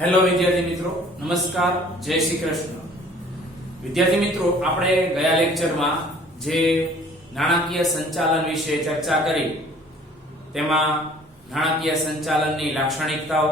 Hello વિદ્યાર્થી મિત્રો, નમસ્કાર, જય શ્રી કૃષ્ણ. વિદ્યાર્થી મિત્રો, આપણે ગયા લેક્ચરમાં જે નાણાકીય સંચાલન વિશે ચર્ચા કરી તેમાં નાણાકીય સંચાલનની લાક્ષણિકતાઓ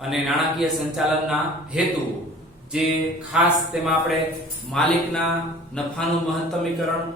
અને નાણાકીય સંચાલનના હેતુઓ, જે ખાસ તેમાં આપણે માલિકના નફાનું મહત્તમીકરણ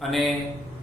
અને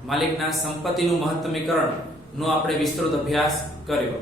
માલિકના સંપત્તિનું મહત્તમીકરણ નો આપણે વિસ્તૃત અભ્યાસ કર્યો.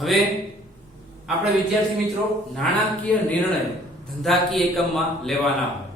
હવે આપણે વિદ્યાર્થી મિત્રો નાણાકીય નિર્ણય ધંધાકીય એકમમાં લેવાના હોય,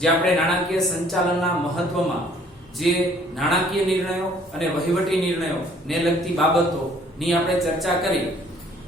જે આપણે નાણાકીય સંચાલનના મહત્વમાં જે નાણાકીય નિર્ણયો અને વહીવટી નિર્ણયો ને લગતી બાબતોની આપણે ચર્ચા કરી,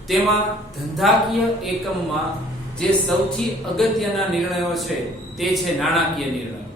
તેમાં ધંધાકીય એકમમાં જે સૌથી અગત્યના નિર્ણયો છે તે છે નાણાકીય નિર્ણયો.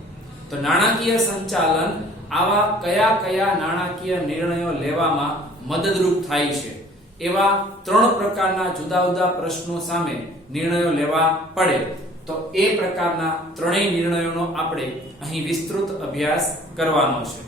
તો નાણાકીય સંચાલન આવા કયા કયા નાણાકીય નિર્ણયો લેવામાં મદદરૂપ થાય છે, એવા 3 પ્રકારના જુદા જુદા પ્રશ્નો સામે નિર્ણયો લેવા પડે તો એ પ્રકારના ત્રણેય નિર્ણયોનો આપણે અહીં વિસ્તૃત અભ્યાસ કરવાનો છે.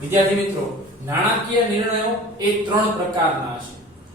વિદ્યાર્થી મિત્રો, નાણાકીય નિર્ણયો એ 3 પ્રકારના છે.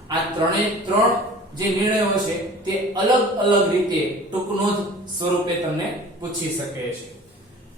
આ ત્રણે જે નિર્ણયો છે તે અલગ અલગ રીતે ટૂંકનોંધ સ્વરૂપે તમને પૂછી શકે છે.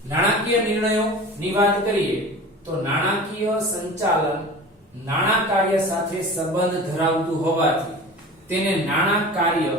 નાણાકીય નિર્ણયોની વાત કરીએ તો નાણાકીય સંચાલન નાણાં કાર્ય સાથે સંબંધ ધરાવતું હોવાથી તેને નાણાં કાર્ય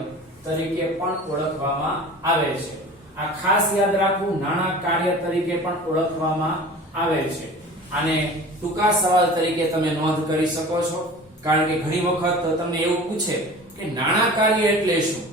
તરીકે પણ ઓળખવામાં આવે છે. આ ખાસ યાદ રાખવું, નાણાં કાર્ય તરીકે પણ ઓળખવામાં આવે છે. આને ટૂંકા સવાલ તરીકે તમે નોંધ કરી શકો છો, કારણ કે ઘણી વખત તમને એવું પૂછે કે નાણાં કાર્ય એટલે શું.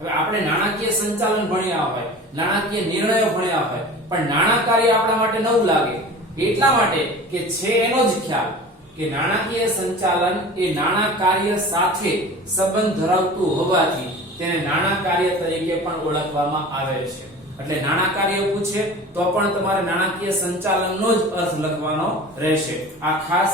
હવે આપણે નાણાકીય સંચાલન ભણ્યા હોય, નાણાકીય નિર્ણયો ભણ્યા હોય, પણ નાણાં કાર્ય આપણા માટે નવું લાગે એટલા માટે કે છે એનો જ ખ્યાલ કે નાણાકીય સંચાલન એ નાણાં કાર્ય સાથે સંબંધ ધરાવતું હોવાથી તેને નાણાં કાર્ય તરીકે પણ ઓળખવામાં આવે છે. એટલે નાણાં કાર્ય પૂછે તો પણ તમારે નાણાકીય સંચાલનનો જ અર્થ લખવાનો રહેશે. આ ખાસ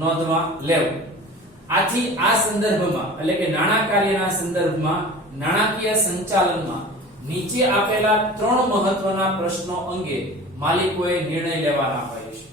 નોંધમાં લેવું. આથી આ સંદર્ભમાં એટલે કે નાણાં કાર્યના સંદર્ભમાં નાણાકીય સંચાલનમાં નીચે આપેલા 3 મહત્વના પ્રશ્નો અંગે માલિકોએ નિર્ણય લેવાના હોય છે.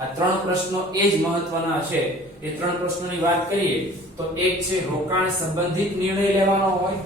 આ 3 પ્રશ્નો એ જ મહત્વના છે. એ 3 પ્રશ્નોની વાત કરીએ તો એક છે રોકાણ સંબંધિત નિર્ણય લેવાનો હોય.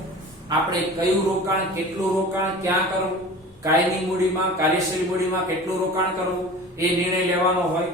આપણે કયું રોકાણ, કેટલું રોકાણ, ક્યાં કરવું, કાયમી મૂડીમાં, કાર્યશીલ મૂડીમાં કેટલું રોકાણ કરવું, એ નિર્ણય લેવાનો હોય.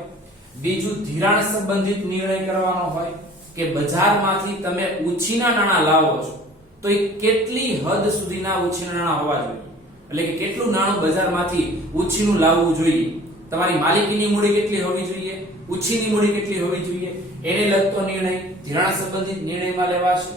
બીજું ધિરાણ સંબંધિત નિર્ણય કરવાનો હોય કે બજારમાંથી તમે ઉછીના નાણાં લાવો છો તો એ કેટલી હદ સુધીના ઉછીના નાણાં હોવા જોઈએ, એટલે કે કેટલું નાણું બજારમાંથી ઉછીનું લાવવું જોઈએ, તમારી માલિકીની મૂડી કેટલી હોવી જોઈએ, ઉછીની મૂડી કેટલી હોવી જોઈએ, એને લગતો નિર્ણય ધિરાણ સંબંધિત નિર્ણયમાં લેવાશે.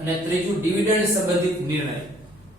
અને ત્રીજું ડિવિડન્ડ સંબંધિત નિર્ણય.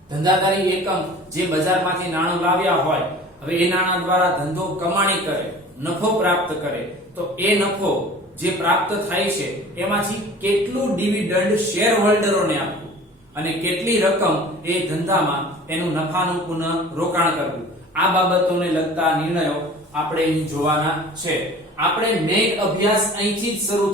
ધંધાદારી એકમ જે બજારમાંથી નાણું લાવ્યા હોય, હવે એ નાણાં દ્વારા ધંધો કમાણી કરે, નફો પ્રાપ્ત કરે, તો એ નફો જે પ્રાપ્ત થાય છે એમાંથી કેટલું ડિવિડન્ડ શેર હોલ્ડરોને આપવું અને કેટલી રકમ એ ધંધામાં એનું નફાનું પુનઃ રોકાણ કરવું, આ બાબતોને લગતા નિર્ણયો આપણે અહીં જોવાના છે. આપણે મેઇન અભ્યાસ અહીંથી જ શરૂ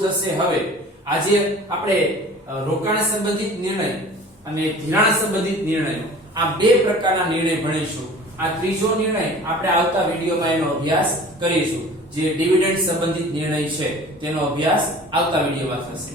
થશે. હવે આજે આપણે રોકાણ સંબંધિત નિર્ણય અને ધિરાણ સંબંધિત નિર્ણયો, આ 2 પ્રકારના નિર્ણય ભણીશું. આ ત્રીજો નિર્ણય આપણે આવતા વિડીયોમાં એનો અભ્યાસ કરીશું. જે ડિવિડન્ડ સંબંધિત નિર્ણય છે તેનો અભ્યાસ આવતા વિડીયોમાં થશે.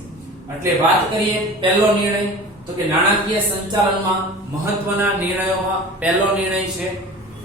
એટલે વાત કરીએ પહેલો નિર્ણય, તો કે નાણાકીય સંચાલનમાં મહત્વના નિર્ણયોમાં પહેલો નિર્ણય છે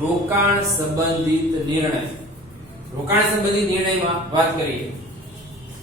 રોકાણ સંબંધિત નિર્ણય. રોકાણ સંબંધિત નિર્ણયમાં વાત કરીએ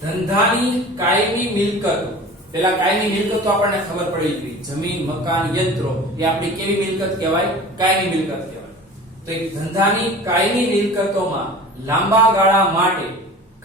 ધંધાની કાયમી મિલકતો. પેલા કાયમી મિલકતો આપણને ખબર પડી ગઈ, જમીન, મકાન, યંત્રો, એ આપણી કેવી મિલકત કહેવાય? કાયમી મિલકત કહેવાય. તો એક ધંધાની કાયમી મિલકતોમાં લાંબા ગાળા માટે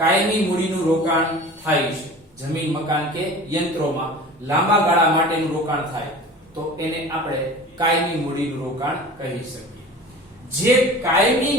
કાયમી મૂડીનું રોકાણ થાય છે. જમીન, મકાન કે યંત્રોમાં લાંબા ગાળા માટેનું રોકાણ થાય તો એને આપણે કાયમી મૂડીનું રોકાણ કહી શકીએ. જે કાયમી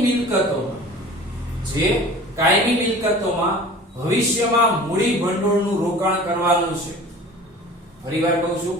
મિલકતોમાં ભવિષ્યમાં મૂડી ભંડોળનું રોકાણ કરવાનું છે. ફરીવાર કહું છું,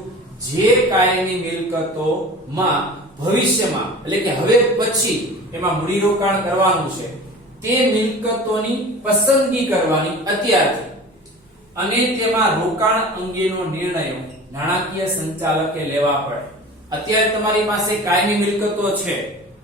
જે કાયમી મિલકતોમાં ભવિષ્યમાં એટલે કે હવે પછી એમાં મૂડી રોકાણ કરવાનું છે, તે મિલકતોની પસંદગી કરવાની અત્યારથી અને તેમાં રોકાણ અંગેનો નિર્ણય નાણાકીય સંચાલકે લેવા પડે. અત્યારે તમારી પાસે કાયમી મિલકતો છે,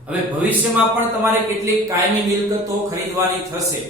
હવે ભવિષ્યમાં પણ તમારે કેટલીક કાયમી મિલકતો ખરીદવાની થશે,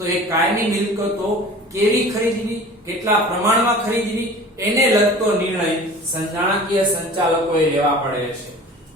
તો એ કાયમી મિલકતો કેવી ખરીદવી, કેટલા પ્રમાણમાં ખરીદવી, એને લગતો નિર્ણય નાણાકીય સંચાલકોએ લેવા પડે છે.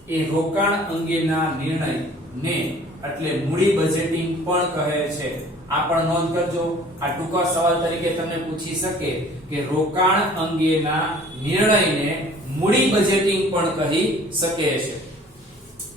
એ રોકાણ અંગેના નિર્ણયને એટલે મૂડી બજેટિંગ પણ કહે છે. આ પણ નોંધ કરજો. આ ટૂંકા સવાલ તરીકે તમને પૂછી શકે કે રોકાણ અંગેના નિર્ણયને મૂડી બજેટિંગ પણ કહી શકે છે.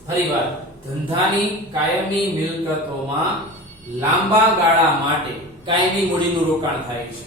ફરીવાર, ધંધાની કાયમી મિલકતોમાં લાંબા ગાળા માટે કાયમી મૂડીનું રોકાણ થાય છે.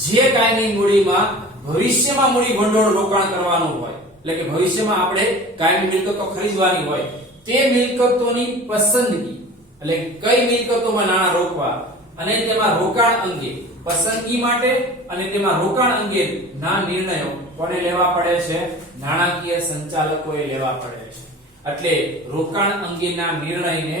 જે કાયમી મૂડીમાં ભવિષ્યમાં મૂડી ભંડોળ રોકાણ કરવાનું હોય, એટલે કે ભવિષ્યમાં આપણે કાયમી મિલકતો ખરીદવાની હોય, તે મિલકતોની પસંદગી, એટલે કઈ મિલકતોમાં નાણાં રોકવા અને તેમાં રોકાણ અંગે પસંદગી માટે અને તેમાં રોકાણ અંગેના નિર્ણયો કોને લેવા પડે છે? નાણાકીય સંચાલકોએ લેવા પડે છે. એટલે રોકાણ અંગેના નિર્ણયને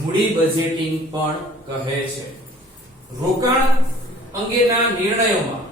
મૂડી બજેટિંગ પણ કહે છે. રોકાણ અંગેના નિર્ણયોમાં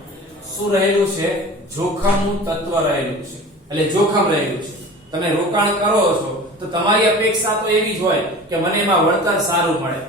શું રહેલું છે? જોખમનું તત્વ રહેલું છે. એટલે જોખમ રહેલું છે. તમે રોકાણ કરો છો તો તમારી અપેક્ષા તો એવી જ હોય કે મને એમાં વળતર સારું મળે.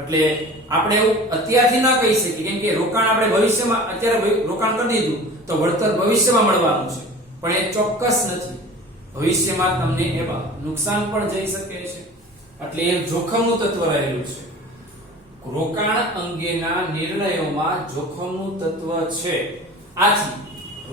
એટલે આપણે એવું અત્યારથી ના કહી શકીએ, કેમ કે રોકાણ આપણે ભવિષ્યમાં અત્યારે રોકાણ કરી દીધું તો વળતર ભવિષ્યમાં મળવાનું છે, પણ એ ચોક્કસ નથી. ભવિષ્યમાં તમને એમાં નુકસાન પણ જઈ શકે છે. એટલે એ જોખમનું તત્વ રહેલું છે. રોકાણ અંગેના નિર્ણયોમાં જોખમનું તત્વ છે. આથી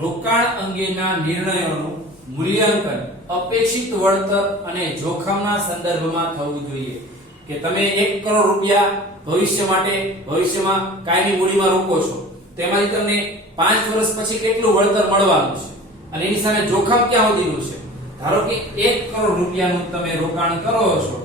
રોકાણ અંગેના નિર્ણયોનું મૂલ્યાંકન અપેક્ષિત વળતર અને જોખમના સંદર્ભમાં થવું જોઈએ. કે તમે 1 કરોડ રૂપિયા ભવિષ્યમાં કાયમી મૂડીમાં રોકો છો, તેમાંથી તમને 5 વર્ષ પછી કેટલું વળતર મળવાનું છે અને એની સામે જોખમ ક્યાં સુધીનું છે. ધારો કે 1 કરોડ રૂપિયાનું તમે રોકાણ કરો છો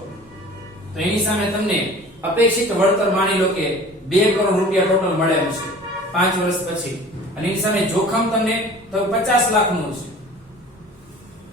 તો એની સામે તમને અપેક્ષિત વળતર માની લો કે 2 કરોડ રૂપિયા ટોટલ મળે છે 5 વર્ષ પછી, અને એની સામે જોખમ તમને તો 50 લાખનું છે,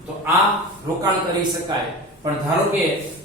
તો આ રોકાણ કરી શકાય. પણ ધારો કે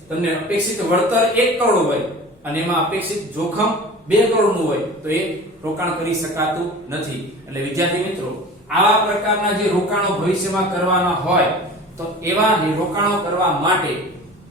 તમને અપેક્ષિત વળતર 1 કરોડ હોય અને એમાં અપેક્ષિત જોખમ 2 કરોડનું હોય તો એ રોકાણ કરી શકાતું નથી. એટલે વિદ્યાર્થી મિત્રો, આવા પ્રકારના જે રોકાણો ભવિષ્યમાં કરવાના હોય તો એવા રોકાણો કરવા માટે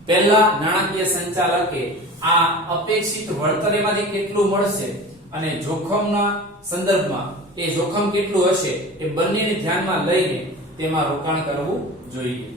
પહેલા નાણાકીય સંચાલકે આ અપેક્ષિત વળતર એમાંથી કેટલું મળશે અને જોખમના સંદર્ભમાં એ જોખમ કેટલું હશે એ બંનેને ધ્યાનમાં લઈને તેમાં રોકાણ કરવું જોઈએ.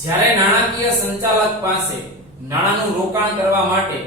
જ્યારે નાણાકીય સંચાલક પાસે નાણાંનું રોકાણ કરવા માટે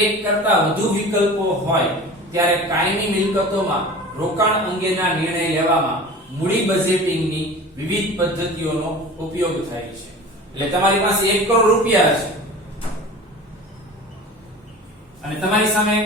એક કરતા વધુ વિકલ્પો હોય ત્યારે કાયમી મિલકતોમાં રોકાણ અંગેના નિર્ણય લેવામાં મૂડી બજેટિંગની વિવિધ પદ્ધતિઓનો ઉપયોગ થાય છે. એટલે તમારી પાસે 1 કરોડ રૂપિયા છે અને તમારી સામે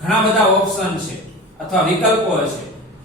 ઘણા બધા ઓપ્શન છે અથવા વિકલ્પો છે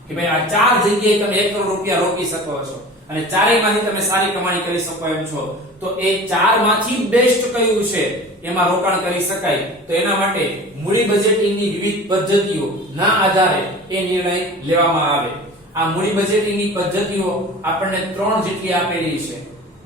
કે ભાઈ આ 4 જગ્યાએ તમે 1 કરોડ રૂપિયા રોકી શકો છો અને ચારેયમાંથી તમે સારી કમાણી કરી શકો એમ છો, તો એ 4 માંથી બેસ્ટ કયું છે એમાં રોકાણ કરી શકાય. તો એના માટે મૂડી બજેટિંગની વિવિધ પદ્ધતિઓ ના આધારે એ નિર્ણય લેવામાં આવે. આ મૂડી બજેટિંગની પદ્ધતિઓ આપણને 3 જેટલી આપેલી છે,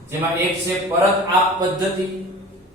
જેમાં એક છે પરત આપ પદ્ધતિ,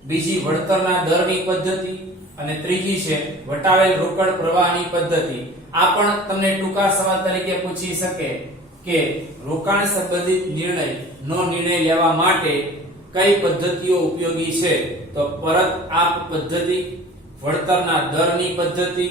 બીજી વળતરના દરની પદ્ધતિ અને ત્રીજી છે વટાવેલ રોકડ પ્રવાહની પદ્ધતિ. આ પણ તમને ટૂંકા સવાલ તરીકે પૂછી શકે કે રોકાણ સંબંધિત નિર્ણય લેવા માટે કઈ પદ્ધતિઓ ઉપયોગી છે. તો પરત આપ પદ્ધતિ, વળતરના દરની પદ્ધતિ,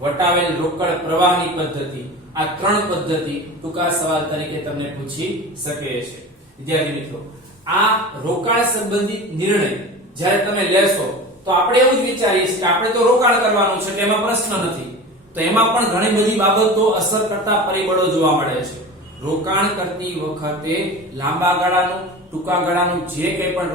વટાવેલ રોકડ પ્રવાહની પદ્ધતિ. આ 3 પદ્ધતિ ટૂંકા સવાલ તરીકે તમને પૂછી શકે છે. વિદ્યાર્થી મિત્રો, આ રોકાણ સંબંધિત નિર્ણય જ્યારે તમે લેશો તો આપણે એવું જ વિચારીએ છીએ કે આપણે તો રોકાણ કરવાનું છે, તેમાં પ્રશ્ન નથી. તો એમાં પણ ઘણી બધી બાબતો અસર કરતા પરિબળો જોવા મળે છે. રોકાણ કરતી વખતે લાંબા ગાળાનું, ટૂંકા ગાળાનું જે કંઈ પણ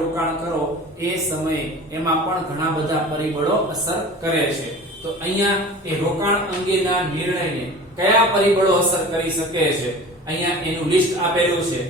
રોકાણ કરો એ સમયે એમાં પણ ઘણા બધા પરિબળો અસર કરે છે. તો અહીંયા એ રોકાણ અંગેના નિર્ણયને કયા પરિબળો અસર કરી શકે છે અહીંયા એનું લિસ્ટ આપેલું છે.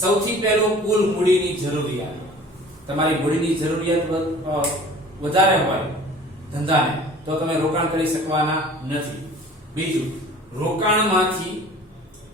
સૌથી પહેલું કુલ મૂડીની જરૂરિયાત. તમારી મૂડીની જરૂરિયાત વધારે હોય ધંધાને તો તમે રોકાણ કરી શકવાના નથી. બીજું, રોકાણમાંથી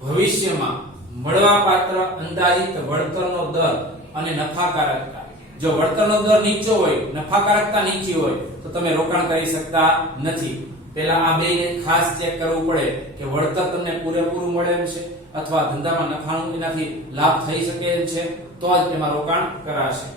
ભવિષ્યમાં મળવાપાત્ર અંદાજિત વળતરનો દર અને નફાકારકતા. જો વળતરનો દર નીચો હોય, નફાકારકતા નીચી હોય તો તમે રોકાણ કરી શકતા નથી. પહેલા આ બેને ખાસ ચેક કરવું પડે કે વળતર તમને પૂરેપૂરું મળે એમ છે અથવા ધંધામાં નફાનું એનાથી લાભ થઈ શકે એમ છે, તો જ તેમાં રોકાણ કરાશે.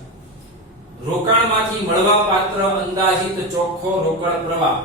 રોકાણમાંથી મળવાપાત્ર અંદાજિત ચોખ્ખો રોકડ પ્રવાહ.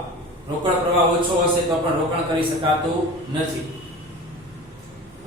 રોકડ પ્રવાહ ઓછો હશે તો પણ રોકાણ કરી શકાતું નથી.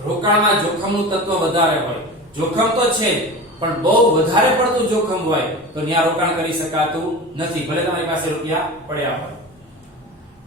રોકાણમાં જોખમનું તત્વ વધારે હોય. જોખમ તો છે પણ બહુ વધારે પડતું જોખમ હોય તો ત્યાં રોકાણ કરી શકાતું નથી, ભલે તમારી પાસે રૂપિયા પડ્યા હોય.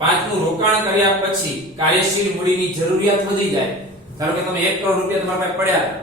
પાંચમું, રોકાણ કર્યા પછી કાર્યશીલ મૂડીની જરૂરિયાત વધી જાય. ધારો કે તમે 1 કરોડ રૂપિયા તમારા પાસે પડ્યા હતા,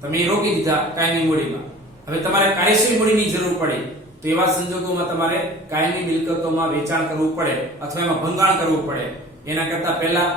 તમે એ રોકી દીધા કાયમી મૂડીમાં. હવે તમારે કાર્યશીલ મૂડીની જરૂર પડે તો એવા સંજોગોમાં તમારે કાયમી મિલકતોમાં વેચાણ કરવું પડે અથવા એમાં ભંગાણ કરવું પડે. એના કરતા પહેલા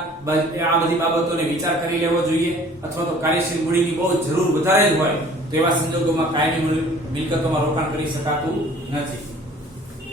આ બધી બાબતોને વિચાર કરી લેવો જોઈએ, અથવા તો કાર્યશીલ મૂડીની બહુ જરૂર વધારે જ હોય તો એવા સંજોગોમાં કાયમી મિલકતોમાં રોકાણ કરી શકાતું નથી.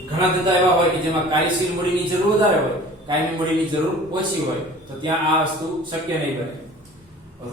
ઘણા ધંધા એવા હોય કે જેમાં કાર્યશીલ મૂડીની જરૂર વધારે હોય, કાયમી મૂડીની જરૂર ઓછી હોય, તો ત્યાં આ વસ્તુ શક્ય નહીં બને.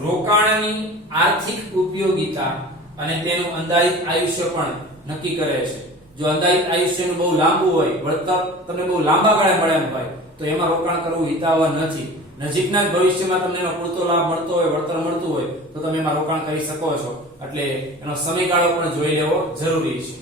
રોકાણની આર્થિક ઉપયોગિતા અને તેનું અંદાજિત આયુષ્ય પણ નક્કી કરે છે. જો અંદાજિત આયુષ્યનું બહુ લાંબુ હોય, વળતર તમને બહુ લાંબા ગાળે મળે એમ હોય તો એમાં રોકાણ કરવું હિતાવહ નથી. નજીકના જ ભવિષ્યમાં તમને એનો પૂરતો લાભ મળતો હોય, વળતર મળતું હોય તો તમે એમાં રોકાણ કરી શકો છો. એટલે એનો સમયગાળો પણ જોઈ લેવો જરૂરી છે.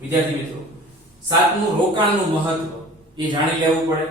વિદ્યાર્થી મિત્રો, સાતમું, રોકાણનું મહત્વ એ જાણી લેવું પડે.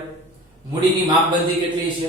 મૂડીની માપબંધી કેટલી છે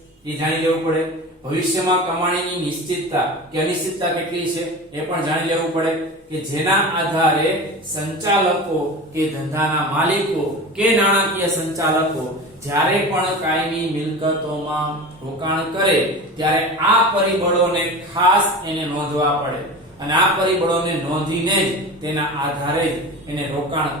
એ જાણી લેવું પડે. ભવિષ્યમાં કમાણીની નિશ્ચિતતા કે અનિશ્ચિતતા કેટલી છે એ પણ જાણી લેવું પડે કે જેના આધારે સંચાલકો કે ધંધાના માલિકો કે નાણાકીય સંચાલકો જ્યારે પણ કાયમી મિલકતોમાં રોકાણ કરે ત્યારે આ પરિબળોને ખાસ એને નોંધવા પડે, અને આ પરિબળોને નોંધીને જ તેના આધારે જ એને રોકાણ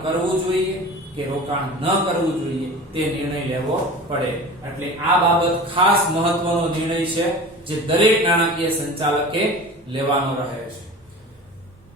કરવું જોઈએ કે રોકાણ ન કરવું જોઈએ તે નિર્ણય લેવો પડે. એટલે આ બાબત ખાસ મહત્વનો નિર્ણય છે જે દરેક નાણાકીય સંચાલકે લેવાનો રહે છે.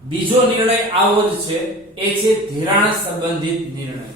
બીજો નિર્ણય આવો જ છે, એ છે ધિરાણ સંબંધિત નિર્ણય.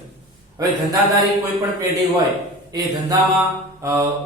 હવે ધંધાદારી કોઈ પણ પેઢી હોય એ ધંધામાં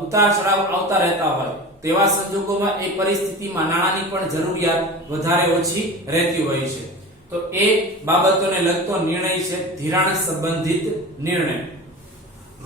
ઉતાર ચઢાવ આવતા રહેતા હોય તેવા સંજોગોમાં એ પરિસ્થિતિમાં નાણાંની પણ જરૂરિયાત વધારે ઓછી રહેતી હોય છે. તો એ બાબતોને લગતો નિર્ણય છે ધિરાણ સંબંધિત નિર્ણય.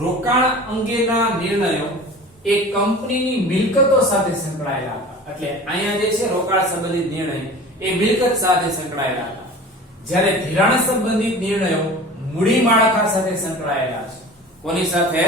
રોકાણ અંગેના નિર્ણયો એ કંપનીની મિલકતો સાથે સંકળાયેલા હતા. એટલે અહીંયા જે છે રોકાણ સંબંધિત નિર્ણય એ મિલકત સાથે સંકળાયેલા હતા, જ્યારે ધિરાણ સંબંધિત નિર્ણયો મૂડી માળખા સાથે સંકળાયેલા છે. કોની સાથે?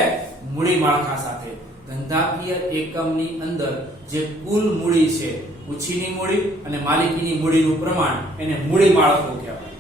મૂડી માળખા સાથે. ધંધાકીય એકમની અંદર જે કુલ મૂડી છે, ઉછીની મૂડી અને માલિકીની મૂડીનું પ્રમાણ, એને મૂડી માળખું કહેવાય.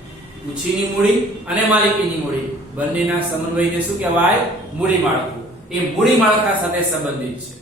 ઉછીની મૂડી અને માલિકીની મૂડી બંનેના સમન્વયને શું કહેવાય? મૂડી માળખું. એ મૂડી માળખા સાથે સંબંધિત છે.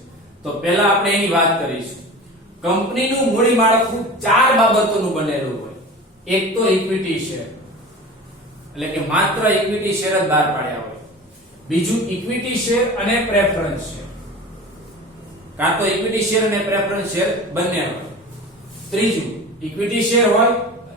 તો પહેલા આપણે એની વાત કરીશું. કંપનીનું મૂડી માળખું 4 બાબતોનું બનેલું હોય. એક તો ઇક્વિટી શેર, એટલે કે માત્ર ઇક્વિટી શેર જ બહાર પાડ્યા હોય. બીજું ઇક્વિટી શેર અને પ્રેફરન્સ શેર, કાં તો ઇક્વિટી શેર અને પ્રેફરન્સ શેર બંને હોય. ત્રીજું ઇક્વિટી શેર હોય,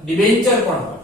ડિબેન્ચર પણ હોય.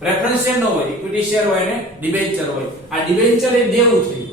પ્રેફરન્સ શેર ન હોય, ઇક્વિટી શેર હોય ને ડિબેન્ચર હોય. આ ડિબેન્ચર એ દેવું થયું.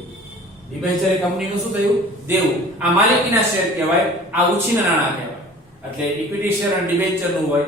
ડિબેન્ચર એ કંપનીનું શું થયું? દેવું. આ માલિકીના શેર કહેવાય, આ ઉછીના નાણાં કહેવાય. એટલે ઇક્વિટી શેર અને ડિબેન્ચર નું હોય.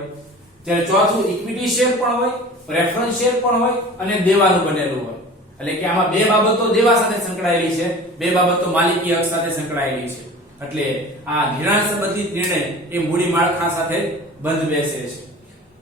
ત્યારે ચોથું ઇક્વિટી શેર પણ હોય, પ્રેફરન્સ શેર પણ હોય અને દેવાનું બનેલું હોય. એટલે કે આમાં 2 બાબતો દેવા સાથે સંકળાયેલી છે, 2 બાબતો માલિકી હક સાથે સંકળાયેલી છે. એટલે આ ધિરાણ સંબંધિત નિર્ણય એ મૂડી માળખા સાથે બંધ બેસે છે.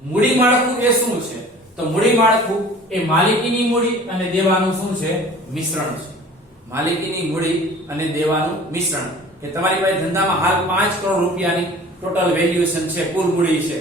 મૂડી માળખું એ શું છે? તો મૂડી માળખું એ માલિકીની મૂડી અને દેવાનું શું છે? મિશ્રણ છે. માલિકીની મૂડી અને દેવાનું મિશ્રણ. કે તમારી પાસે ધંધામાં હાલ 5 કરોડ રૂપિયાની ટોટલ વેલ્યુએશન છે, કુલ મૂડી છે.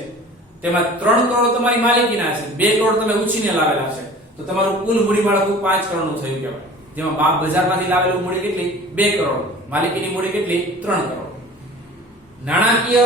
તેમાં 3 કરોડ તમારી માલિકીના છે, 2 કરોડ તમે ઉછીને લાવેલા છે. તો તમારું કુલ મૂડી માળખું 5 કરોડનું થયું કહેવાય. જેમાં બાપ બજારમાંથી લાવેલું મૂડી કેટલી? 2 કરોડ. માલિકીની મૂડી કેટલી? 3 કરોડ. નાણાકીય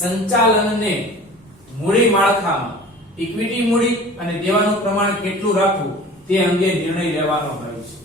સંચાલનને મૂડી માળખામાં ઇક્વિટી મૂડી અને દેવાનું પ્રમાણ કેટલું રાખવું તે અંગે નિર્ણય લેવાનો હોય છે.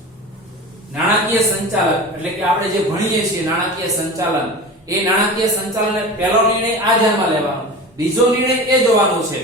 નાણાકીય સંચાલન એટલે કે આપણે જે ભણીએ છીએ નાણાકીય સંચાલન, એ નાણાકીય સંચાલનને પહેલો નિર્ણય આ ધ્યાનમાં લેવાનો. બીજો નિર્ણય એ જોવાનો છે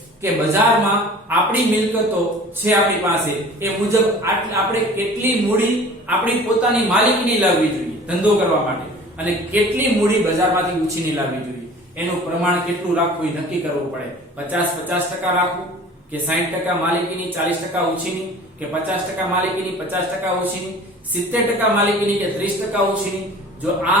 કે બજારમાં આપણી મિલકતો છે આપણી પાસે, એ મુજબ આપણે કેટલી મૂડી આપણી પોતાની માલિકીની લાવવી જોઈએ ધંધો કરવા માટે, અને કેટલી મૂડી બજારમાંથી ઉછીની લાવવી જોઈએ. એનું પ્રમાણ કેટલું રાખવું એ નક્કી કરવું પડે. 50-50% રાખવું કે 60% માલિકીની 40% ઉછીની, કે 50% માલિકીની 50% ઉછીની, 70% માલિકીની કે 30% ઉછીની. જો આ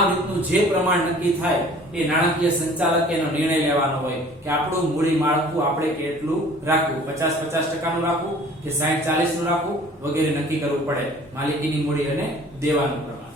રીતનું જે પ્રમાણ નક્કી થાય એ નાણાકીય સંચાલકે એનો નિર્ણય લેવાનો હોય કે આપણું મૂડી માળખું આપણે કેટલું રાખવું, 50-50% નું રાખવું કે 60-40 નું રાખવું વગેરે નક્કી કરવું પડે માલિકીની મૂડી અને દેવાનું પ્રમાણ.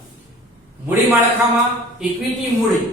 મૂડી માળખામાં ઇક્વિટી મૂડી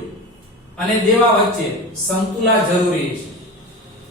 અને દેવા વચ્ચે સમતુલા જરૂરી છે.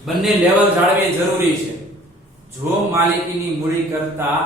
બંને લેવલ જાળવવી જરૂરી છે. જો માલિકીની મૂડી કરતા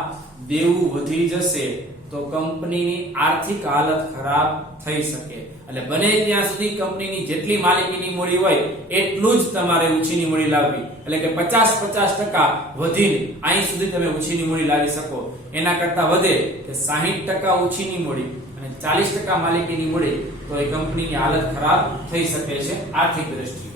દેવું વધી જશે તો કંપનીની આર્થિક હાલત ખરાબ થઈ શકે. એટલે બને ત્યાં સુધી કંપનીની જેટલી માલિકીની મૂડી હોય એટલું જ તમારે ઊંચીની મૂડી લાવવી. એટલે કે 50-50% વધીને અહીં સુધી તમે ઊંચીની મૂડી લાવી શકો. એના કરતા વધે કે 60% ઊંચીની મૂડી અને 40% માલિકીની મૂડી તો એ કંપનીની હાલત ખરાબ થઈ શકે છે આર્થિક દ્રષ્ટિએ.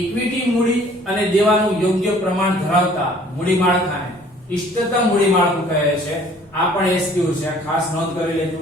ઇક્વિટી મૂડી અને દેવાનું યોગ્ય પ્રમાણ ધરાવતા મૂડી માળખાને ઇષ્ટતમ મૂડી માળખું કહે છે. આ પણ એસક્યુ છે, ખાસ નોંધ કરી લેજો.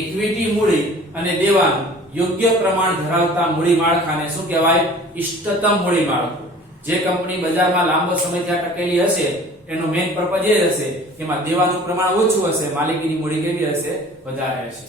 ઇક્વિટી મૂડી અને દેવાનું યોગ્ય પ્રમાણ ધરાવતા મૂડી માળખાને શું કહેવાય? ઇષ્ટતમ મૂડી માળખું. જે કંપની બજારમાં લાંબો સમયથી ટકેલી હશે એનો મેઇન પર્પઝ એ હશે કે એમાં દેવાનું પ્રમાણ ઓછું હશે, માલિકીની મૂડી કેવી હશે? વધારે હશે.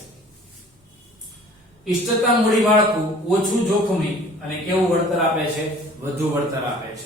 ઇષ્ટતમ મૂડી માળખું ઓછું જોખમી અને કેવું વળતર આપે છે? વધુ વળતર આપે છે.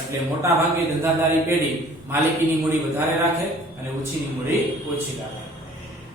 એટલે મોટા ભાગે ધંધાદારી પેઢી માલિકીની મૂડી વધારે રાખે અને ઓછીની મૂડી ઓછી રાખે.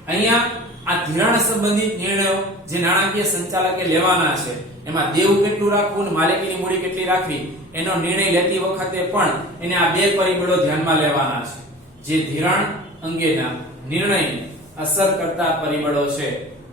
અહીંયા આ ધિરાણ સંબંધિત નિર્ણયો જે નાણાકીય સંચાલકે લેવાના છે એમાં દેવું કેટલું રાખવું અને માલિકીની મૂડી કેટલી રાખવી એનો નિર્ણય લેતી વખતે પણ એને આ બે પરિબળો ધ્યાનમાં લેવાના છે. જે ધિરાણ અંગેના નિર્ણયને અસર કરતા પરિબળો છે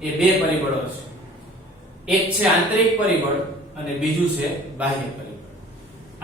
એ બે પરિબળો છે. એક છે આંતરિક પરિબળ અને બીજું છે બાહ્ય પરિબળ.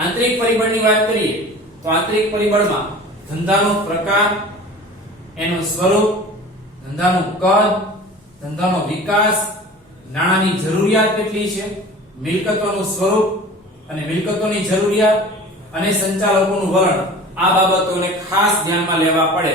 આંતરિક પરિબળની વાત કરીએ તો આંતરિક પરિબળમાં ધંધાનો પ્રકાર, એનું સ્વરૂપ, ધંધાનું કદ, ધંધાનો વિકાસ, નાણાંની જરૂરિયાત કેટલી છે, મિલકતોનું સ્વરૂપ અને મિલકતોની જરૂરિયાત અને સંચાલકોનું વલણ, આ બાબતોને ખાસ ધ્યાનમાં લેવા પડે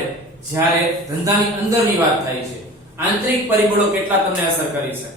જ્યારે ધંધાની અંદરની વાત થાય છે. આંતરિક પરિબળો કેટલા તમને અસર કરી શકે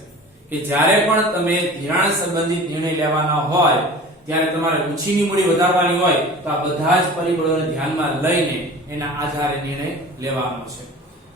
કે જ્યારે પણ તમે ધિરાણ સંબંધિત નિર્ણય લેવાના હોય ત્યારે તમારે ઊંચીની મૂડી વધારવાની હોય તો આ બધા જ પરિબળોને ધ્યાનમાં લઈને એના આધારે નિર્ણય લેવાનો છે.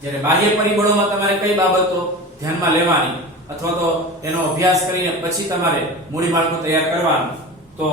જ્યારે બાહ્ય પરિબળોમાં તમારે કઈ બાબતો ધ્યાનમાં લેવાની અથવા તો એનો અભ્યાસ કરીને પછી તમારે મૂડી માળખું તૈયાર કરવાનું, તો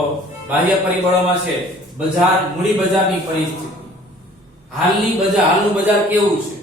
બાહ્ય પરિબળોમાં છે બજાર, મૂડી બજારની પરિસ્થિતિ, હાલનું બજાર કેવું છે,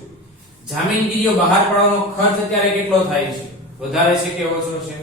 જામીનગીરીઓ બહાર પાડવાનો ખર્ચ અત્યારે કેટલો થાય છે, વધારે છે કે ઓછો છે.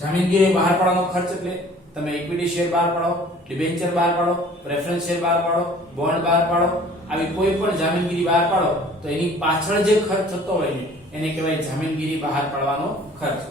જામીનગીરીઓ બહાર પાડવાનો ખર્ચ એટલે તમે ઇક્વિટી શેર બહાર પાડો, ડિબેન્ચર બહાર પાડો, પ્રેફરન્સ શેર બહાર પાડો, બોન્ડ બહાર પાડો, આવી કોઈ પણ જામીનગીરી બહાર પાડો તો એની પાછળ જે ખર્ચ થતો હોય ને એને કહેવાય જામીનગીરી બહાર પાડવાનો ખર્ચ.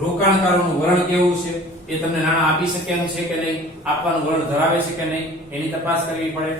રોકાણકારોનું વલણ કેવું છે, એ તમને નાણાં આપી શકે એમ છે કે નહીં, આપવાનું વલણ ધરાવે છે કે નહીં એની તપાસ કરવી પડે.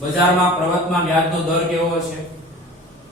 બજારમાં પ્રવર્તમાન વ્યાજનો દર કેવો છે,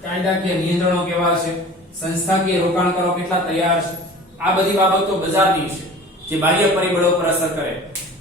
કાયદાકીય નિયંત્રણો કેવા છે, સંસ્થાકીય રોકાણકારો કેટલા તૈયાર છે, આ બધી બાબતો બજારની છે જે બાહ્ય પરિબળો પર અસર કરે.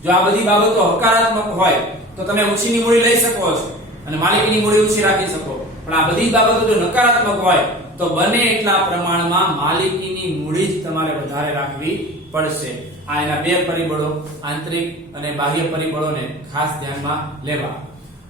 જો આ બધી બાબતો હકારાત્મક હોય તો તમે ઊંચીની મૂડી લઈ શકો છો અને માલિકીની મૂડી ઊંચી રાખી શકો. પણ આ બધી બાબતો જો નકારાત્મક હોય તો બને એટલા પ્રમાણમાં માલિકીની મૂડી જ તમારે વધારે રાખવી પડશે. આ એના બે પરિબળો આંતરિક અને બાહ્ય પરિબળોને ખાસ ધ્યાનમાં લેવા.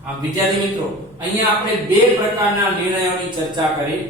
આમ વિદ્યાર્થી મિત્રો, અહીંયા આપણે બે પ્રકારના નિર્ણયોની ચર્ચા કરી.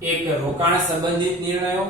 એક રોકાણ સંબંધિત નિર્ણયો,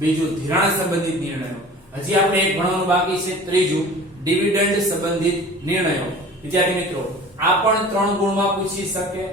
બીજું ધિરાણ સંબંધિત નિર્ણયો. હજી આપણે એક ભણવાનું બાકી છે, ત્રીજું ડિવિડન્ડ સંબંધિત નિર્ણયો. વિદ્યાર્થી મિત્રો, આ પણ 3 ગુણમાં પૂછી શકે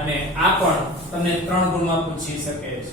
અને આ પણ તમને 3 ગુણમાં પૂછી શકે છે.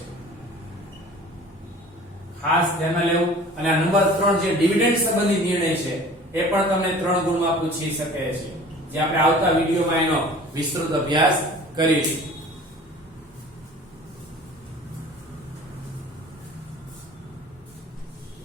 ખાસ ધ્યાનમાં લેવું. અને આ નંબર 3 જે ડિવિડન્ડ સંબંધિત નિર્ણય છે એ પણ તમને 3 ગુણમાં પૂછી શકે છે, જે આપણે આવતા વિડીયોમાં એનો વિસ્તૃત અભ્યાસ કરીશું.